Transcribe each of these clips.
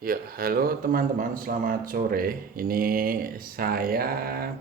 Ya, halo teman-teman, selamat sore. Ini saya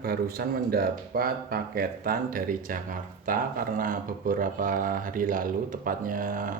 barusan mendapat paketan dari Jakarta karena beberapa hari lalu, tepatnya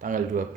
tanggal 12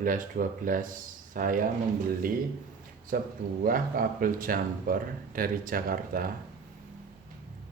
saya membeli sebuah kabel jumper dari Jakarta.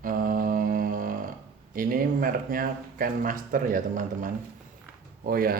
Eh, ini mereknya Kenmaster ya teman-teman. Oh ya,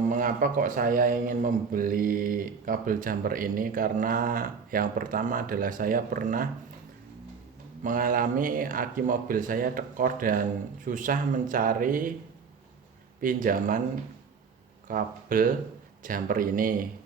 mengapa kok saya ingin membeli kabel jumper ini? Karena yang pertama adalah saya pernah mengalami aki mobil saya tekor dan susah mencari pinjaman kabel jumper ini.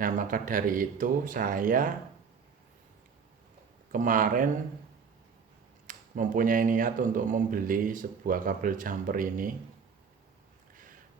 Nah, maka dari itu saya kemarin mempunyai niat untuk membeli sebuah kabel jumper ini.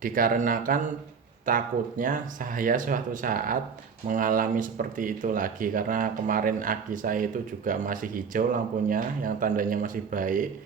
Dikarenakan takutnya saya suatu saat mengalami seperti itu lagi, karena kemarin aki saya itu juga masih hijau lampunya yang tandanya masih baik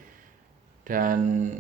dan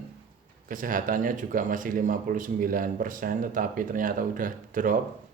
kesehatannya juga masih 59%, tetapi ternyata udah drop,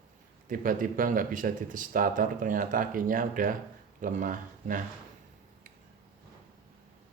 tiba-tiba nggak bisa di starter, ternyata akinya udah lemah. Nah,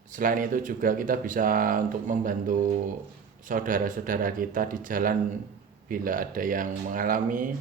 selain itu juga kita bisa untuk membantu saudara-saudara kita di jalan bila ada yang mengalami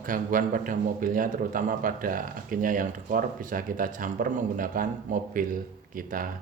gangguan pada mobilnya, terutama pada akinya yang dekor, bisa kita jumper menggunakan mobil kita.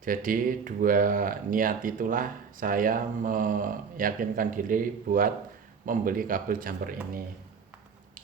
Jadi dua niat itulah saya meyakinkan diri buat membeli kabel jumper ini.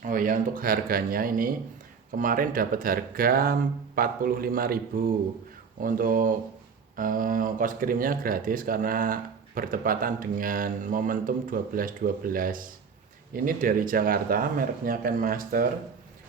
Oh ya, untuk harganya ini kemarin dapat harga 45.000. Untuk ongkos kirimnya gratis karena bertepatan dengan momentum 12.12. Ini dari Jakarta, mereknya Kenmaster.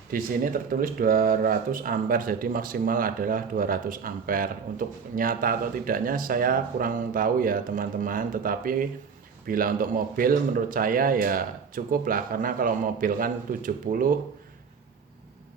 Di sini tertulis 200 ampere, jadi maksimal adalah 200 ampere. Untuk nyata atau tidaknya saya kurang tahu ya teman-teman, tetapi bila untuk mobil menurut saya ya cukup lah, karena kalau mobil kan 70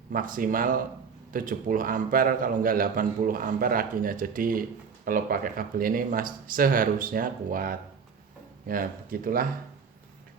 maksimal 70 ampere, kalau enggak 80 ampere akinya. Jadi kalau pakai kabel ini seharusnya kuat. Ya, begitulah.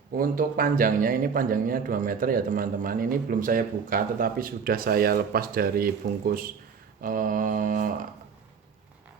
Untuk panjangnya, ini panjangnya 2 meter ya teman-teman. Ini belum saya buka, tetapi sudah saya lepas dari eh,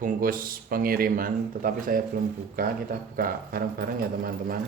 bungkus pengiriman, tetapi saya belum buka. Kita buka bareng-bareng ya teman-teman.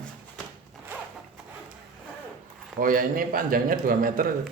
Oh ya, ini panjangnya 2 meter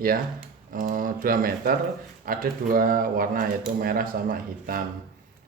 ya. 2 meter, ada dua warna yaitu merah sama hitam.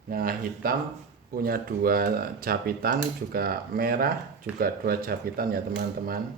Nah, hitam punya dua japitan, juga merah juga dua japitan ya teman-teman.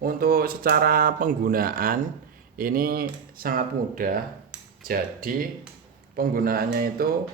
Untuk secara penggunaan ini sangat mudah. Jadi penggunaannya itu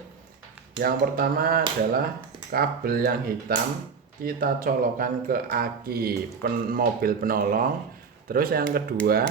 yang pertama adalah kabel yang hitam kita colokan ke aki mobil penolong. Terus yang kedua,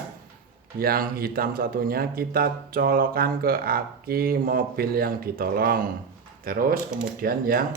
yang hitam satunya kita colokan ke aki mobil yang ditolong. Terus kemudian yang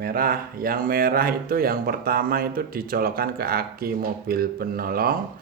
merah itu yang pertama itu dicolokkan ke aki mobil penolong.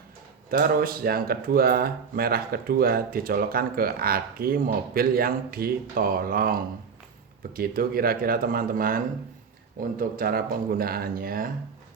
Terus yang kedua, merah kedua dicolokkan ke aki mobil yang ditolong. Begitu kira-kira teman-teman untuk cara penggunaannya.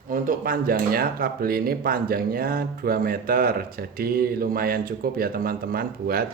Untuk panjangnya, kabel ini panjangnya 2 meter, jadi lumayan cukup ya teman-teman buat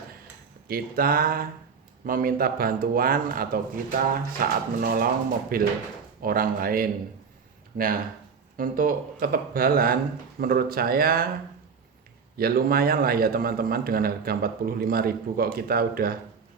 kita meminta bantuan atau kita saat menolong mobil orang lain. Nah, untuk ketebalan menurut saya ya lumayan lah ya teman-teman, dengan harga 45.000 kok kita udah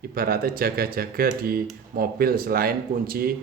ibaratnya jaga-jaga di mobil. Selain kunci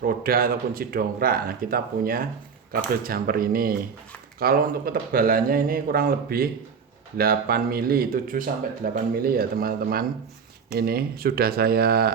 roda atau kunci dongkrak, nah kita punya kabel jumper ini. Kalau untuk ketebalannya ini kurang lebih 8 mili, 7 sampai 8 mili ya teman-teman. Ini sudah saya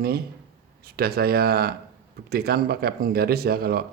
Ini sudah saya buktikan pakai penggaris ya, kalau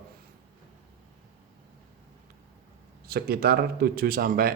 sekitar 7 sampai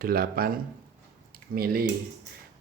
8 mili.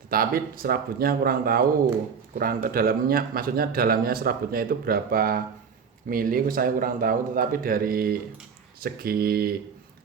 Tetapi serabutnya kurang tahu, kurang dalamnya, maksudnya dalamnya serabutnya itu berapa mili saya kurang tahu, tetapi dari segi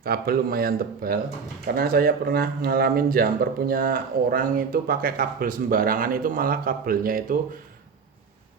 kabel lumayan tebal, karena saya pernah ngalamin jumper punya orang itu pakai kabel sembarangan, itu malah kabelnya itu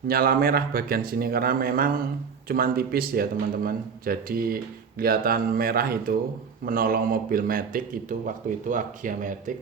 nyala merah bagian sini karena memang cuman tipis ya teman-teman. Jadi kelihatan merah itu menolong mobil Matic itu waktu itu Agya Matic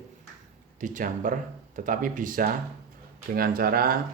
di jumper, tetapi bisa dengan cara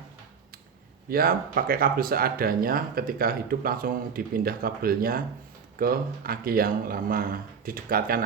ya pakai kabel seadanya, ketika hidup langsung dipindah kabelnya ke aki yang lama, didekatkan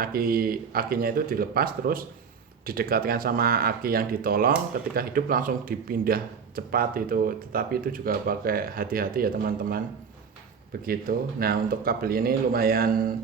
akinya itu dilepas terus didekatkan sama aki yang ditolong, ketika hidup langsung dipindah cepat itu, tetapi itu juga pakai hati-hati ya teman-teman, begitu. Nah untuk kabel ini lumayan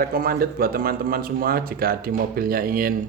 recommended buat teman-teman semua jika di mobilnya ingin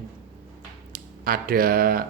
ada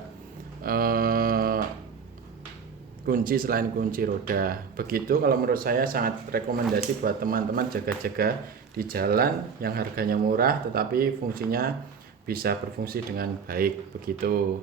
kunci selain kunci roda, begitu. Kalau menurut saya sangat rekomendasi buat teman-teman jaga-jaga di jalan yang harganya murah tetapi fungsinya bisa berfungsi dengan baik, begitu.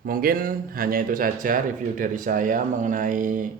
Mungkin hanya itu saja review dari saya mengenai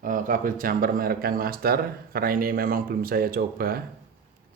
kabel jumper merek Master, karena ini memang belum saya coba,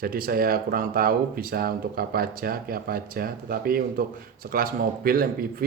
jadi saya kurang tahu bisa untuk apa aja, tetapi untuk sekelas mobil MPV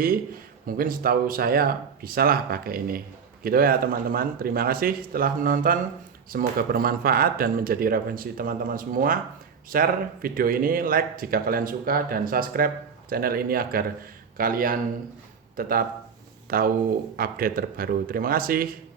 mungkin setahu saya bisalah pakai ini, gitu ya teman-teman. Terima kasih telah menonton, semoga bermanfaat dan menjadi referensi teman-teman semua. Share video ini, like jika kalian suka, dan subscribe channel ini agar kalian tetap tahu update terbaru. Terima kasih.